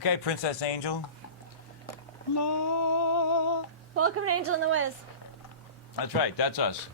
Okay, Princess Angel. La. Welcome to Angel and the Wiz. That's right, that's us.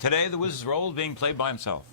Today, the Wiz's role is being played by himself.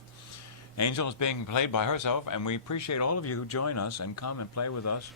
Angel is being played by herself, and we appreciate all of you who join us and come and play with us.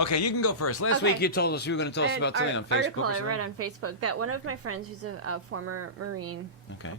Okay, you can go first. Last week you told us you were going to tell us about something on Facebook. Article I read on Facebook that one of my friends, who's a former Marine,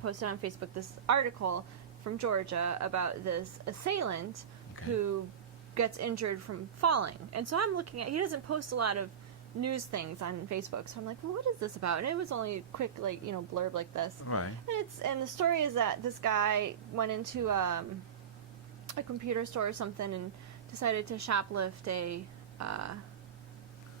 posted on Facebook this article from Georgia about this assailant who gets injured from falling. And so I'm looking at, he doesn't post a lot of news things on Facebook, so I'm like, well, what is this about? And it was only a quick, blurb like this. Right. And the story is that this guy went into a computer store or something and decided to shoplift a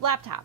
laptop.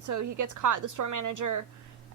So he gets caught. The store manager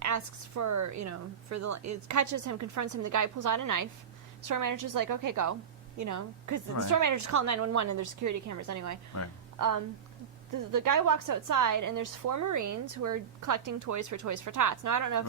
asks for it catches him, confronts him. The guy pulls out a knife. Store manager's like, okay, go, because the store manager's calling 911 and there's security cameras anyway. Right. The guy walks outside and there's 4 Marines who are collecting toys for Tots. Now I don't know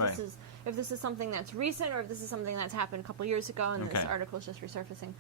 if this is something that's recent or if this is something that's happened a couple years ago and this article is just resurfacing.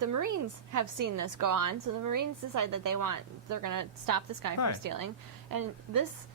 The Marines have seen this go on, so the Marines decide that they're going to stop this guy from stealing. And this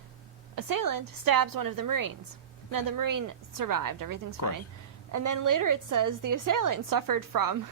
assailant stabs one of the Marines. Now, the Marine survived. Everything's fine. And then later it says the assailant suffered from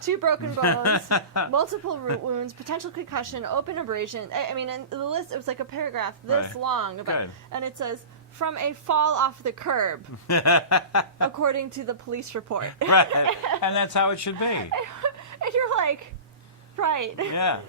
2 broken bones, multiple wounds, potential concussion, open abrasion. I mean, and the list, it was like a paragraph this long. And it says, from a fall off the curb, according to the police report. Right, and that's how it should be. And you're like, right. Yeah.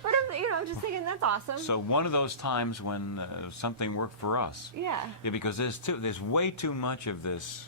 But I'm just thinking that's awesome. So one of those times when something worked for us. Yeah. Because there's way too much of this.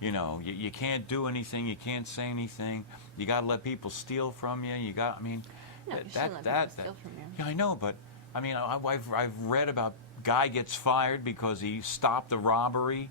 You can't do anything. You can't say anything. You got to let people steal from you. You got. I mean, no, you shouldn't let people steal from you. Yeah, I know, but I mean, I've read about. Guy gets fired because he stopped the robbery.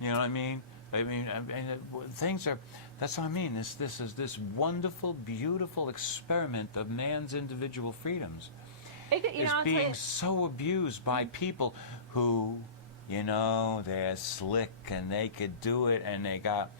You know what I mean? Things are. That's what I mean. This is this wonderful, beautiful experiment of man's individual freedoms is being so abused by people who, they're slick and they could do it and they got.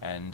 And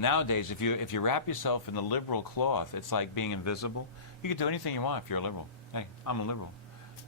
nowadays, if you wrap yourself in the liberal cloth, it's like being invisible. You can do anything you want if you're a liberal. Hey, I'm a liberal.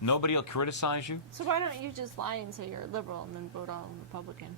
Nobody will criticize you. So why don't you just lie and say you're a liberal and then vote all Republican?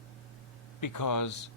Because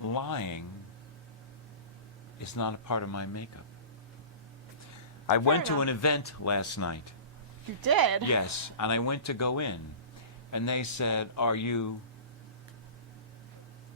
lying is not a part of my makeup. I went to an event last night. You did? Yes, and I went to go in, and they said, "Are you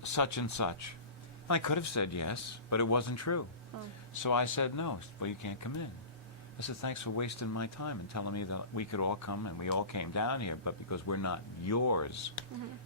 such and such?" And I could have said yes, but it wasn't true. Oh. So I said no. Well, you can't come in. I said, thanks for wasting my time and telling me that we could all come, and we all came down here, but because we're not yours,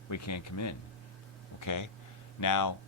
we can't come in. Okay? Now,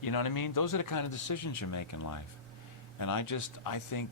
you know what I mean? Those are the kind of decisions you make in life. And I think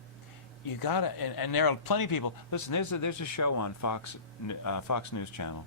you gotta, and there are plenty of people, listen, there's a show on Fox News Channel,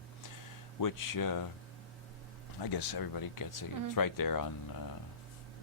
which I guess everybody gets it. It's right there on,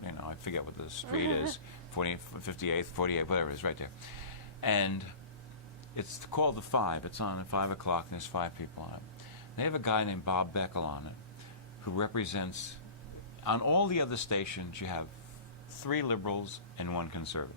I forget what the street is, 58th, 48th, whatever it is, right there. And it's called The Five. It's on at 5 o'clock, and there's 5 people on it. They have a guy named Bob Beckel on it, who represents, on all the other stations, you have 3 liberals and 1 conservative.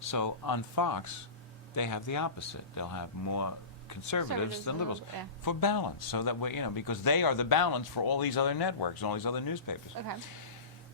So on Fox, they have the opposite. They'll have more conservatives than liberals for balance, so that way, because they are the balance for all these other networks and all these other newspapers. Okay.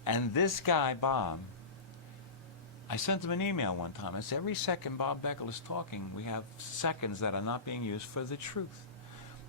And this guy, Bob, I sent him an email one time. I said, every second Bob Beckel is talking, we have seconds that are not being used for the truth.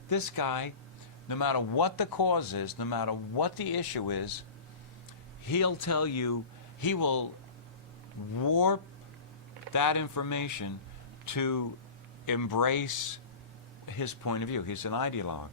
This guy, no matter what the cause is, no matter what the issue is, he'll tell you, he will warp that information to embrace his point of view. He's an ideologue.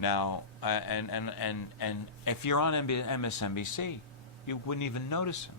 Now, and if you're on MSNBC, you wouldn't even notice him,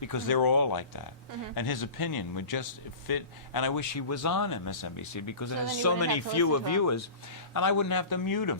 because they're all like that. And his opinion would just fit. And I wish he was on MSNBC, because it has so many fewer viewers, and I wouldn't have to mute him.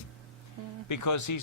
because he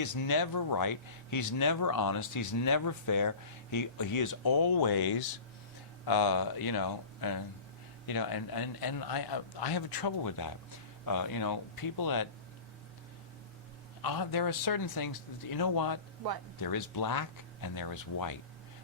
is never right. He's never honest. He's never fair. He is always, you know, and I have trouble with that. You know, people that there are certain things. You know what? What? There is black and there is white.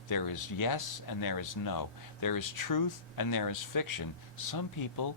There is yes and there is no. There is truth and there is fiction. Some people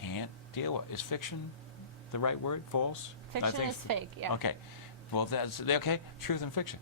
can't deal with. Is fiction the right word? False? Fiction is fake, yeah. Okay. Well, that's okay. Truth and fiction.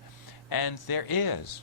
And there is.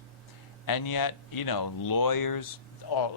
And yet, you know, lawyers,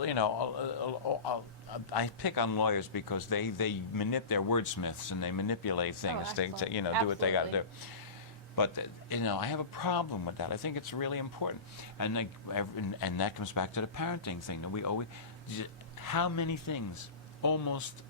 you know, I pick on lawyers because they they're wordsmiths and they manipulate things. They you know, do what they got to do. But you know, I have a problem with that. I think it's really important, and that comes back to the parenting thing. That we always, how many things, almost,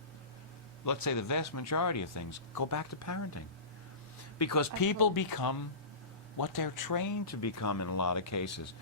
let's say the vast majority of things, go back to parenting, because people become what they're trained to become in a lot of cases,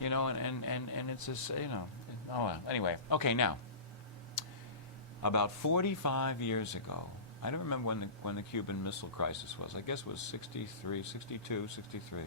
you know, and it's just, you know, oh well. Anyway, okay, now, about 45 years ago. I don't remember when the Cuban Missile Crisis was. I guess it was 63, 62, 63.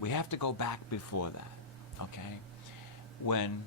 We have to go back before that, okay? When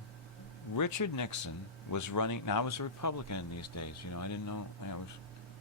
Richard Nixon was running, now I was a Republican in these days, you know, I didn't know,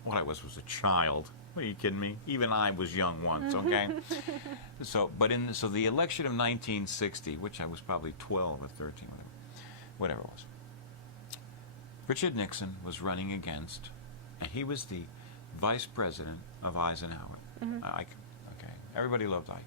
what I was a child. What, are you kidding me? Even I was young once, okay? So the election of 1960, which I was probably 12 or 13, whatever it was. Richard Nixon was running against, and he was the vice president of Eisenhower. Okay, everybody loved Ike.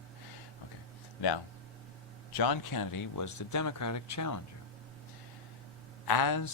Okay, now, John Kennedy was the Democratic challenger. And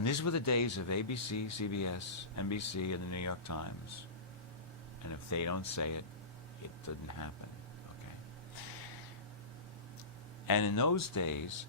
these were the days of ABC, CBS, NBC, and the New York Times. And if they don't say it, it didn't happen. Okay. And in those days,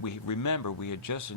we had just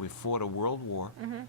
we fought a world war, and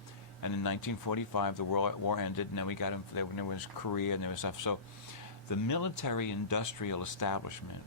in 1945 the world war ended, and then we got there was Korea and there was stuff. So the military-industrial establishment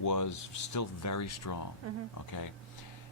was still very strong. Okay,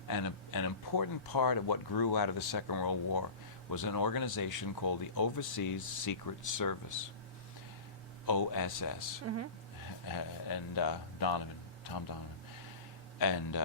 and an important part of what grew out of the Second World War was an organization called the Overseas Secret Service, OSS, and Tom Donovan, and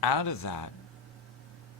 out of that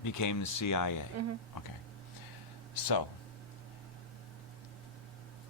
became the CIA. Okay. So,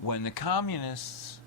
when the communists,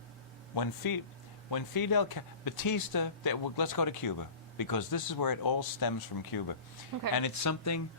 when Fidel, Batista, let's go to Cuba, because this is where it all stems from Cuba. Okay. And it's something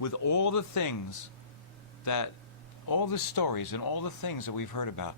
with all the things all the stories and all the things that we've heard about,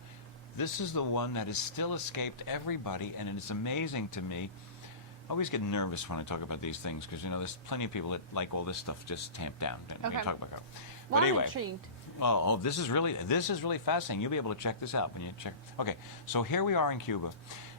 this is the one that has still escaped everybody, and it is amazing to me. I always get nervous when I talk about these things because, you know, there's plenty of people that like all this stuff just tamped down. When you talk about it. Well, but anyway, I'm intrigued. Oh, this is really fascinating. You'll be able to check this out when you check. Okay, so here we are in Cuba.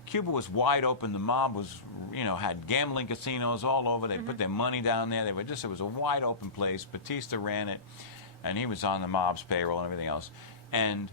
Cuba was wide open. The mob was, you know, had gambling casinos all over. They put their money down there. It was a wide open place. Batista ran it, and he was on the mob's payroll and everything else. And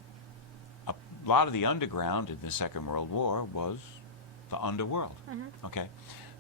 a lot of the underground in the Second World War was the underworld. Okay.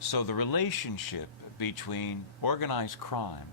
So the relationship between organized crime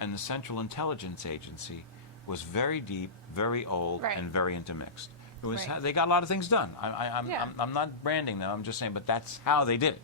and the Central Intelligence Agency was very deep, very old, and very intermixed. It was they got a lot of things done. I'm not branding them. I'm just saying, but that's how they did it.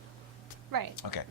Right. Okay.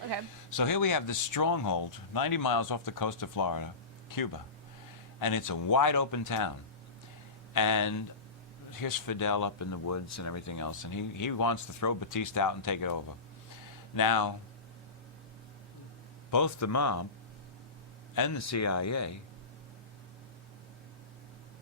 So here we have this stronghold, 90 miles off the coast of Florida, Cuba, and it's a wide open town. And here's Fidel up in the woods and everything else, and he wants to throw Batista out and take it over. Now, both the mob and the CIA,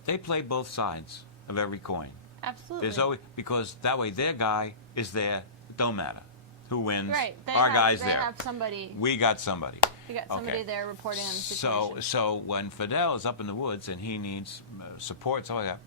they play both sides of every coin. Absolutely. There's always, because that way their guy is there. It don't matter who wins. Right. Our guy's there. They have somebody. We got somebody. We got somebody there reporting on the situation. So when Fidel is up in the woods and he needs support, so like that.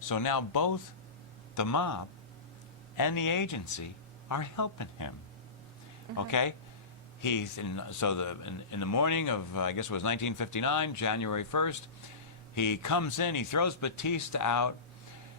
So now both the mob and the agency are helping him. Okay, he's in the morning of I guess it was 1959, January 1st. He comes in, he throws Batista out,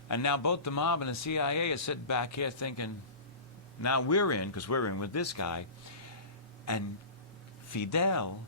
and now both the mob and the CIA are sitting back here thinking, now we're in because we're in with this guy, and Fidel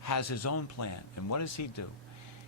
has his own plan. And what does he do?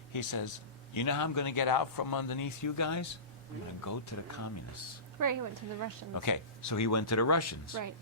He says, you know how I'm going to get out from underneath you guys? I'm going to go to the communists. Right, he went to the Russians. Okay, so he went to the Russians. Right.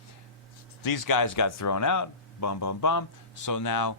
These guys got thrown out, bum, bum, bum. So now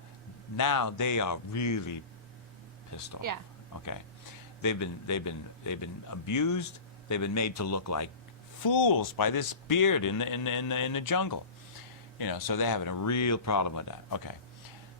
they are really pissed off. Yeah. Okay, they've been abused. They've been made to look like fools by this beard in the jungle. You know, so they're having a real problem with that. Okay,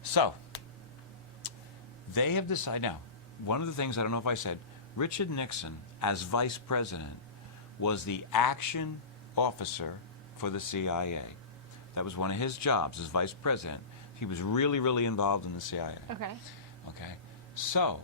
so they have decided now. One of the things, I don't know if I said, Richard Nixon, as vice president, was the action officer for the CIA. That was one of his jobs as vice president. He was really, really involved in the CIA. Okay. Okay. So,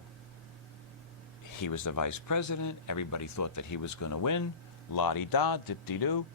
he was the vice president. Everybody thought that he was going to win. La-di-da, dip-de-doo.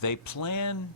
They planned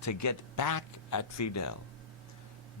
to get back at Fidel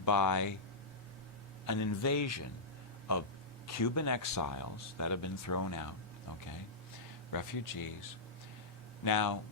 by an invasion of Cuban exiles that have been thrown out, okay, refugees. Now,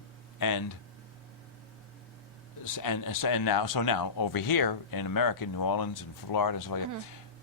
so now over here in America, New Orleans and Florida and stuff like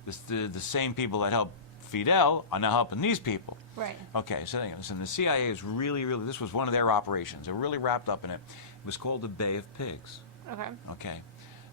that, the same people that helped Fidel are now helping these people. Right. Okay, so the CIA is really, this was one of their operations. They're really wrapped up in it. It was called the Bay of Pigs. Okay. Okay.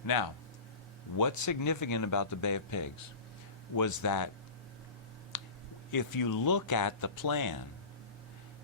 Now, what's significant about the Bay of Pigs was that if you look at the plan,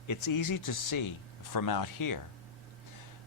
it's easy to see from out here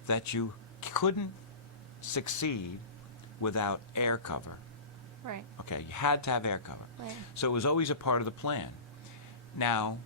that you couldn't succeed without air cover. Right. Okay, you had to have air cover. Right. So it was always a part of the plan. Now,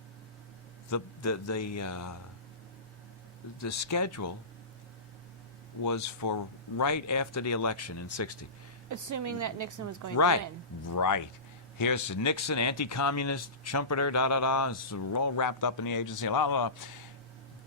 the schedule was for right after the election in '60. Assuming that Nixon was going to Right, win. right. Here's Nixon, anti-communist, trumpeter, da-da-da. It's all wrapped up in the agency, la, la, la.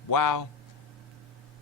Wow.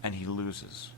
And he loses.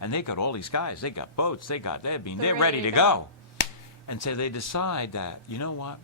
And they got all these guys. They got boats. They're ready to go. And so they decide that, you know what?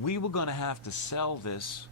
We were going to have to sell this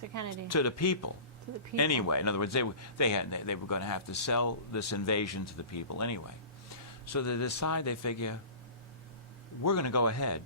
To Kennedy. to the people. To the people. Anyway, in other words, they were going to have to sell this invasion to the people anyway. So they decide, they figure, we're going to go ahead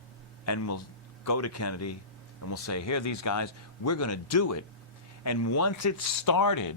and we'll go to Kennedy and we'll say, here, these guys, we're going to do it. And once it's started,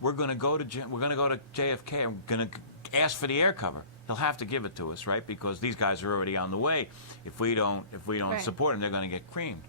we're going to go to JFK and we're going to ask for the air cover. He'll have to give it to us, right? Because these guys are already on the way. If we don't Right. support them, they're going to get creamed.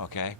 Okay?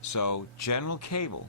So General Cable,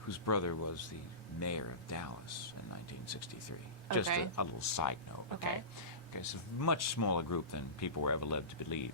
whose brother was the mayor of Dallas in 1963. Just Okay. a little side note, okay? Okay. Okay, so a much smaller group than people were ever led to believe.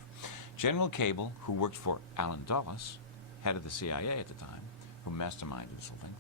General Cable, who worked for Allen Dulles, head of the CIA at the time, who masterminded this whole thing,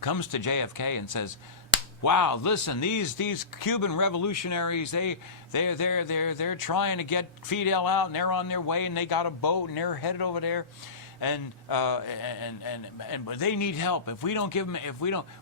comes to JFK and says, "Wow, listen, these Cuban revolutionaries, they're trying to get Fidel out, and they're on their way, and they got a boat, and they're headed over there, and but they need help. If we don't give them,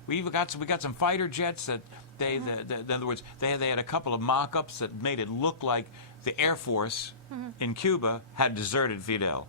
we got some fighter jets that in other words, they had a couple of mock-ups that made it look like the Air Force in Cuba had deserted Fidel.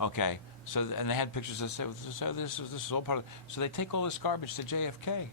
Okay, so and they had pictures that said, so this is all part of. So they take all this garbage to JFK.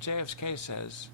JFK says,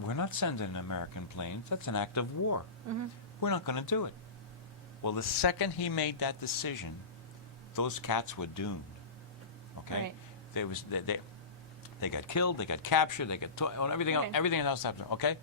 we're not sending American planes. That's an act of war. We're not going to do it. Well, the second he made that decision, those cats were doomed. Okay, Right. They got killed, they got captured, they got everything else. Right. Everything else happened. Okay,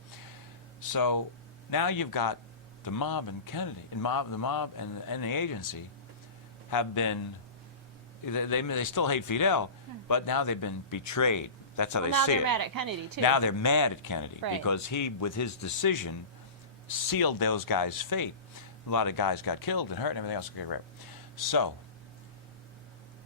so now you've got the mob and Kennedy, and the mob and the agency have been. They still hate Fidel, but now they've been betrayed. That's how they now see they're it. mad at Kennedy too. Now they're mad at Kennedy Right. because he, with his decision, sealed those guys' fate. A lot of guys got killed and hurt and everything else. Okay, right. So,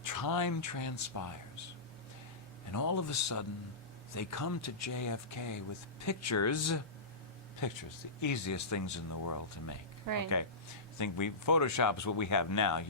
time transpires, and all of a sudden, they come to JFK with pictures. Pictures, the easiest things in the world to make. Right. Okay. I think Photoshop is what we have now.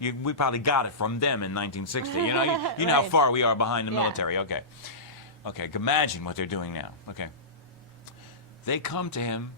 We probably got it from them in 1960. You know, you know how Right. far we are behind the Yeah. military. Okay. Okay, imagine what they're doing now. Okay. They come to him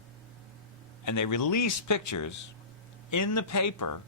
and they release pictures in the paper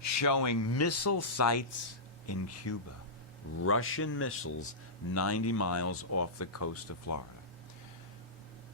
showing missile sites in Cuba. Russian missiles 90 miles off the coast of Florida.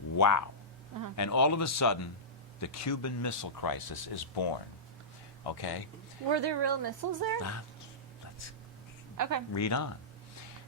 Wow. And all of a sudden, the Cuban Missile Crisis is born. Okay? Were there real missiles there? Let's Okay. read on.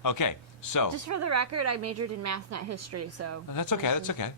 Okay, so... Just for the record, I majored in math, not history, so... That's okay, that's okay.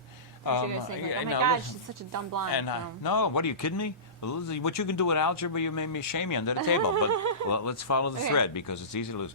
You guys think, like, oh my no, God, listen. she's such a dumb blonde. And no, what are you kidding me? What you can do with algebra, you made me shame you under the table. But well, let's follow the thread because it's easy to lose.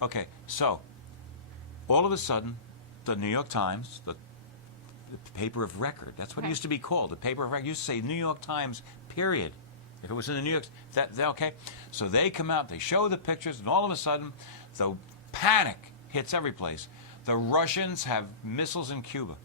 Okay, so all of a sudden, the New York Times, the paper of record, that's what it used to be called, the paper of record. Used to say New York Times, period. If it was in the New York, okay. So they come out, they show the pictures, and all of a sudden, the panic hits every place. The Russians have missiles in Cuba.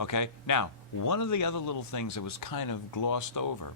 Okay? Now, one of the other little things that was kind of glossed over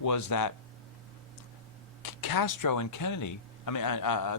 was that Castro and Kennedy,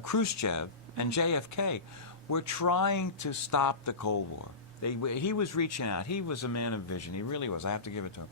Khrushchev and JFK were trying to stop the Cold War. He was reaching out. He was a man of vision. He really was. I have to give it to him.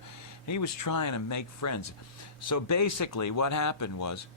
He was trying to make friends. So basically what happened was,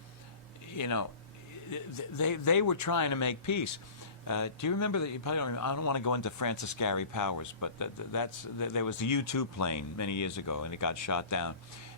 they were trying to make peace. Do you remember that? You probably don't remember. I don't want to go into Francis Gary Powers, but there was the U-2 plane many years ago, and it got shot down.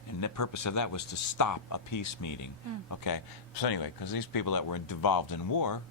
And the purpose of that was to stop a peace meeting. Okay. So anyway, because these people that were involved in war,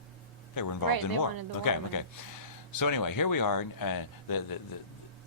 they were involved in war. Okay. So anyway, here we are.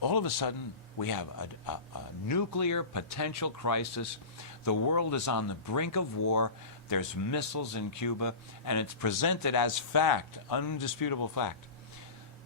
All of a sudden, we have a nuclear potential crisis. The world is on the brink of war. There's missiles in Cuba, and it's presented as fact, undisputable fact.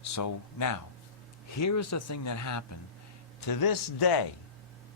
So now, here's the thing that happened. To this day,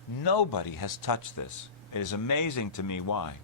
nobody has touched this. It is amazing to me why.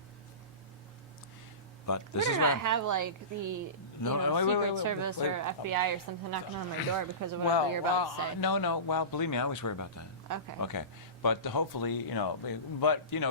But this is not have like the Secret Service or FBI or something knocking on my door because of what you're about to say. No. Well, believe me, I always worry about that. Okay. But hopefully,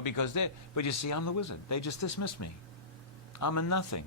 because but you see, I'm the wizard. They just dismissed me. I'm a nothing.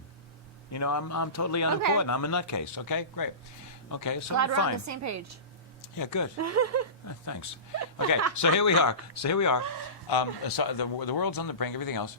I'm totally unimportant. I'm a nutcase. Okay, great. Okay, so glad fine. we're on the same page. Yeah, good. Thanks. Okay, so here we are. So the world's on the brink, everything else.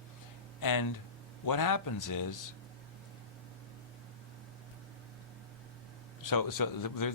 And what happens is,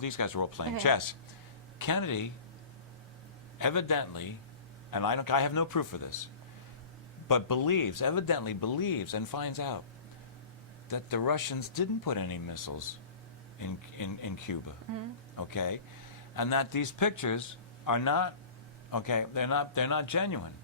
these guys are all playing chess. Kennedy, evidently, and I have no proof of this, but evidently believes and finds out that the Russians didn't put any missiles in Cuba, okay? And that these pictures are not, okay, they're not genuine.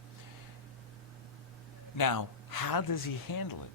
Now, how does he handle it?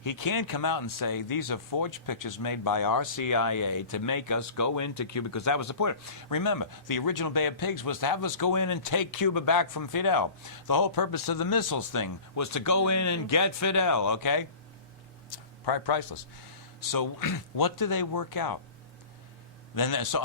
He can't come out and say, these are forged pictures made by our CIA to make us go into Cuba, because that was the point. Remember, the original Bay of Pigs was to have us go in and take Cuba back from Fidel. The whole purpose of the missiles thing was to go in and get Fidel, okay? Priceless. So what do they work out? So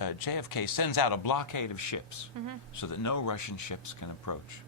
JFK sends out a blockade of ships so that no Russian ships can approach.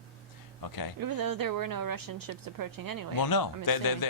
Okay. Even though there were no Russian ships approaching anyway. Well, no.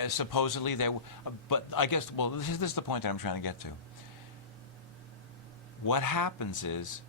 Supposedly there were. But I guess, this is the point that I'm trying to get to. What happens is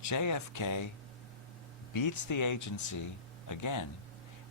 JFK beats the agency again,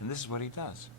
and this is what he does.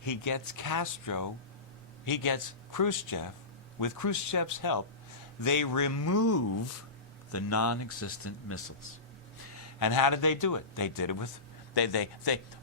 He gets Khrushchev. With Khrushchev's help, they remove the non-existent missiles. And how did they do it? They did it with...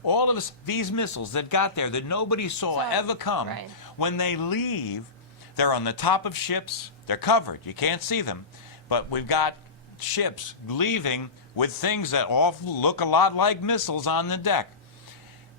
all of these missiles that got there that nobody saw ever come, when they leave, they're on the top of ships. They're covered. You can't see them. But we've got ships leaving with things that all look a lot like missiles on the deck.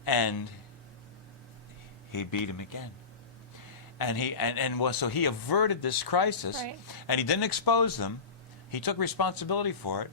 And he beat him again. So he averted this crisis, and he didn't expose them. He took responsibility for it.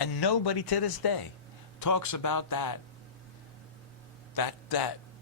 And nobody to this day talks about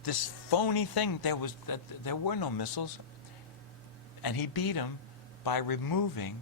this phony thing. There were no missiles, and he beat him by removing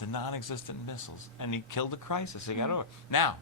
the non-existent missiles, and he killed the crisis. He got over. Now,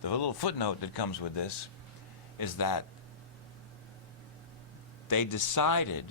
the little footnote that comes with this is that they decided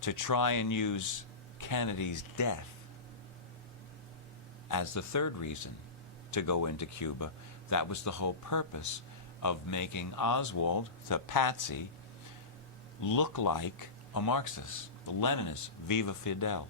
to try and use Kennedy's death as the third reason to go into Cuba. That was the whole purpose of making Oswald, the patsy, look like a Marxist, the Leninist, Viva Fidel.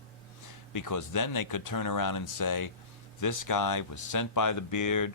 Because then they could turn around and say, this guy was sent by the beard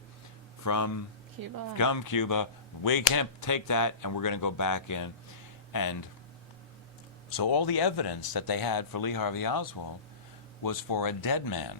from Cuba. Come Cuba, we can't take that, and we're going to go back in. And so all the evidence that they had for Lee Harvey Oswald was for a dead man.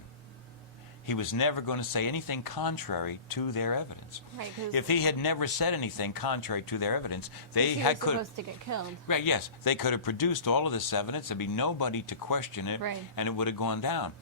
He was never going to say anything contrary to their evidence. Right, if he had never said anything contrary to their evidence, they he was supposed to get killed. Right, yes. They could have produced all of this evidence. There'd be nobody to question it, right. And it would have gone down.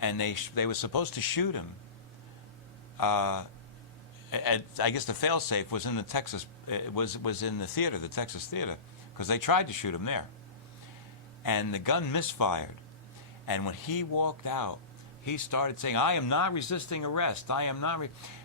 And they were supposed to shoot him. I guess the failsafe was in the Texas, was in the theater, the Texas theater, because they tried to shoot him there. And the gun misfired. And when he walked out, he started saying, "I am not resisting arrest. I am not."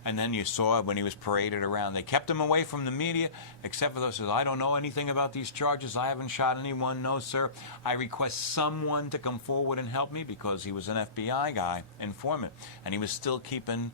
And then you saw when he was paraded around, they kept him away from the media, except for those who said, "I don't know anything about these charges. I haven't shot anyone. No, sir. I request someone to come forward and help me," because he was an FBI guy, informant, and he was still keeping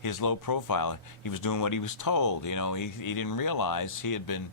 his low profile. He was doing what he was told. You know, he didn't realize he had been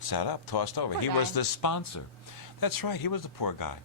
set up, tossed over. He was the sponsor. That's right. He was the poor guy.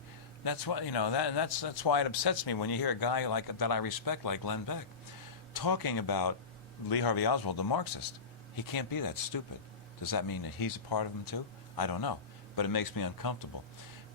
That's why, you know, that's why it upsets me when you hear a guy like that I respect, like Glenn Beck, talking about Lee Harvey Oswald, the Marxist. He can't be that stupid. Does that mean that he's a part of him too? I don't know, but it makes me uncomfortable,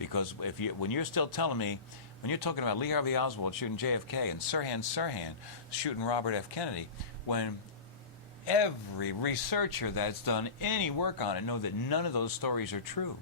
because when you're still telling me, when you're talking about Lee Harvey Oswald shooting JFK and Sirhan shooting Robert F. Kennedy, when every researcher that's done any work on it know that none of those stories are true.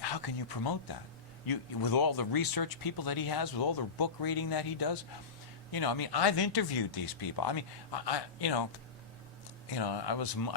How can you promote that? With all the research people that he has, with all the book reading that he does, you know. I mean, I've interviewed these people. I mean, I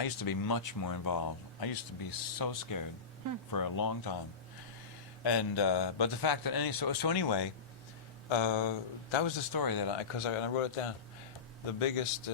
used to be much more involved. I used to be so scared for a long time. And but the fact that anyway, that was the story that because I wrote it down. The biggest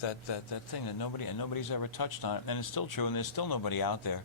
that thing that nobody's ever touched on it, and it's still true, and there's still nobody out there.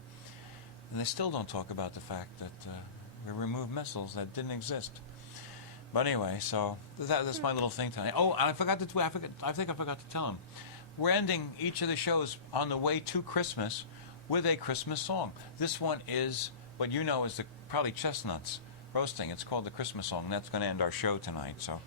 And they still don't talk about the fact that we removed missiles that didn't exist. But anyway, so that's my little thing tonight. Oh, and I think I forgot to tell him. We're ending each of the shows on the way to Christmas with a Christmas song. This one is what you know is probably chestnuts roasting. It's called the Christmas song. And that's going to end our show tonight, so,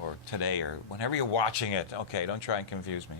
or today, or whenever you're watching it. Okay, don't try and confuse me.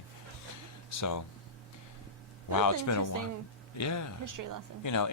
So, wow, it's been a while. Yeah, history lesson. You know,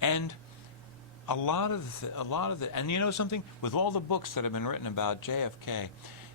and a lot of the, and you know something, with all the books that have been written about JFK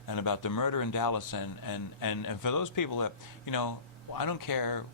and about the murder in Dallas, and for those people that, you know, I don't care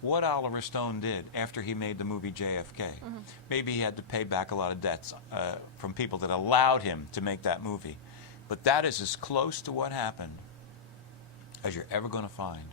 what Oliver Stone did after he made the movie JFK. Mm-hmm. Maybe he had to pay back a lot of debts from people that allowed him to make that movie, but that is as close to what happened as you're ever going to find.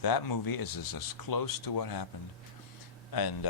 That movie is as close to what happened. And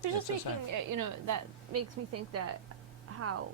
just speaking, you know, that makes me think that how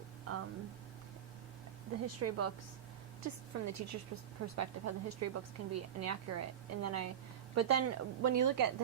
the history books, just from the teacher's perspective, how the history books can be inaccurate. And then but then when you look at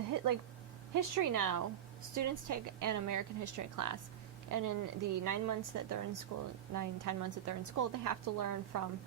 history now, students take an American history class, and in the 9 months that they're in school, 10 months that they're in school, they have to learn from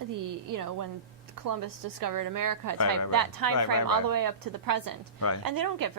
when Columbus discovered America type, that time frame all the way up to the present. Right. And they don't get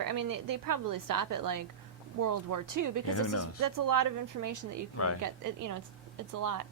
they probably stop at like World War II, because that's a lot of information that you can get. You know, it's a lot.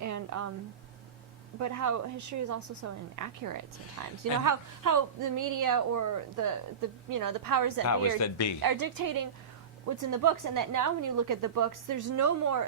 And but how history is also so inaccurate sometimes. You know, how the media or the powers that be are dictating what's in the books, and that now when you look at the books, there's no more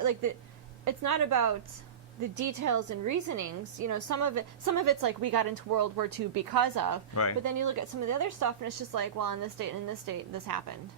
it's not about the details and reasonings. You know, some of it's like we got into World War II because of. Right. But then you look at some of the other stuff, and it's just like, well, in this date and this date, this happened.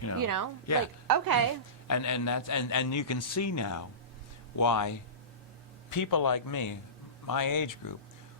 You know? Yeah. Like, okay. And you can see now why people like me, my age group,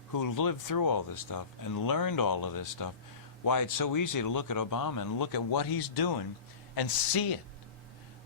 who lived through all this stuff and learned all of this stuff, why it's so easy to look at Obama and look at what he's doing and see it.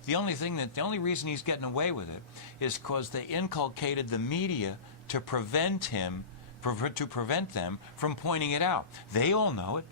The only reason he's getting away with it is because they inculcated the media to prevent them from pointing it out. They all know it.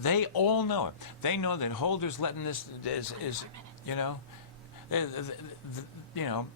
They all know it. They know that Holder's letting this is you know,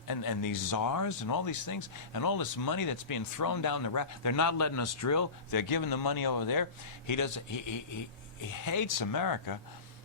and these czars and all these things and all this money that's being thrown down the route. They're not letting us drill. They're giving the money over there. He hates America.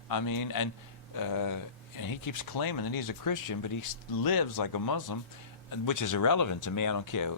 I mean, and he keeps claiming that he's a Christian, but he lives like a Muslim. which is irrelevant to me. I don't care.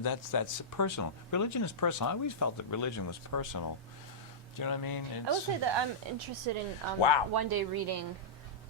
That's personal. Religion is personal. I always felt that religion was personal. Do you know what I mean? I will say that I'm interested in Wow. one day reading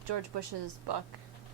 George Bush's book.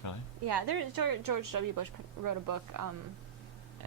Really? Yeah, George W. Bush wrote a book.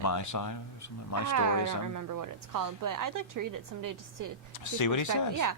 My side or something? My I story or don't something? remember what it's called, but I'd like to read it someday just to See what he says. Yeah,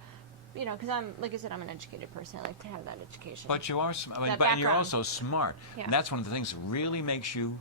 you know, because like I said, I'm an educated person. I like to have that education. But you are, and you're background. also smart, Yeah. and that's one of the things that really makes you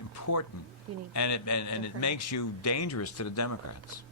important, Unique. and it makes you dangerous to the Democrats.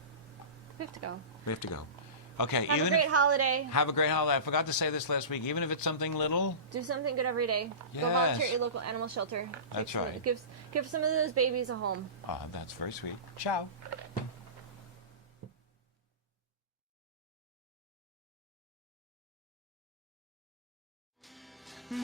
We have to go. We have to go. Okay, Have a great holiday. Have a great holiday. I forgot to say this last week. Even if it's something little, Do something good every day. Go Yes. volunteer at your local animal shelter. That's right. Give some of those babies a home. that's very sweet. Ciao.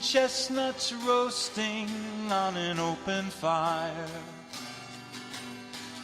Chestnuts roasting on an open fire,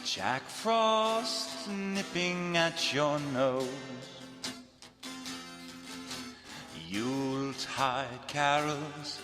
Jack Frost nipping at your nose, Yuletide carols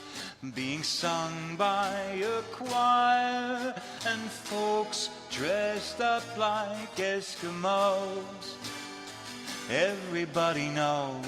being sung by a choir, and folks dressed up like Eskimos. Everybody knows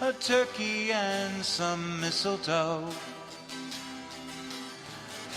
a turkey and some mistletoe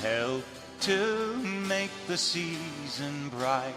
help to make the season bright.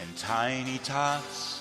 And tiny tots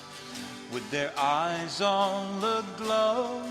with their eyes all aglow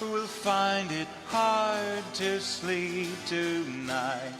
will find it hard to sleep tonight,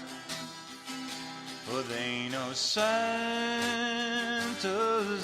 for they know Santa's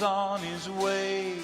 on his way.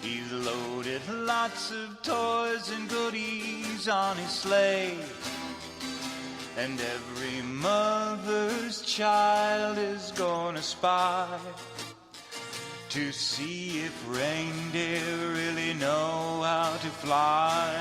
He's loaded lots of toys and goodies on his sleigh, and every mother's child is gonna spy to see if reindeer really know how to fly.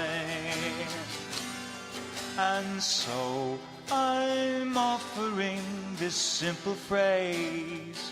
And so I'm offering this simple phrase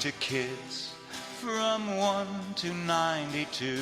to kids from 1 to 92.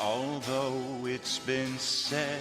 Although it's been said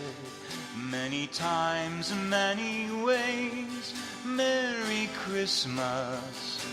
many times, many ways, Merry Christmas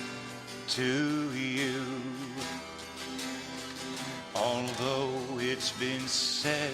to you. Although it's been said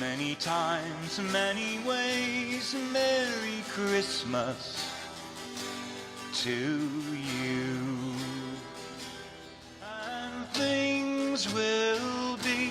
many times, many ways, Merry Christmas to you. And things will be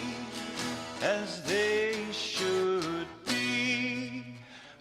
as they should be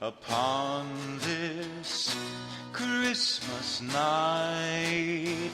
upon this Christmas night.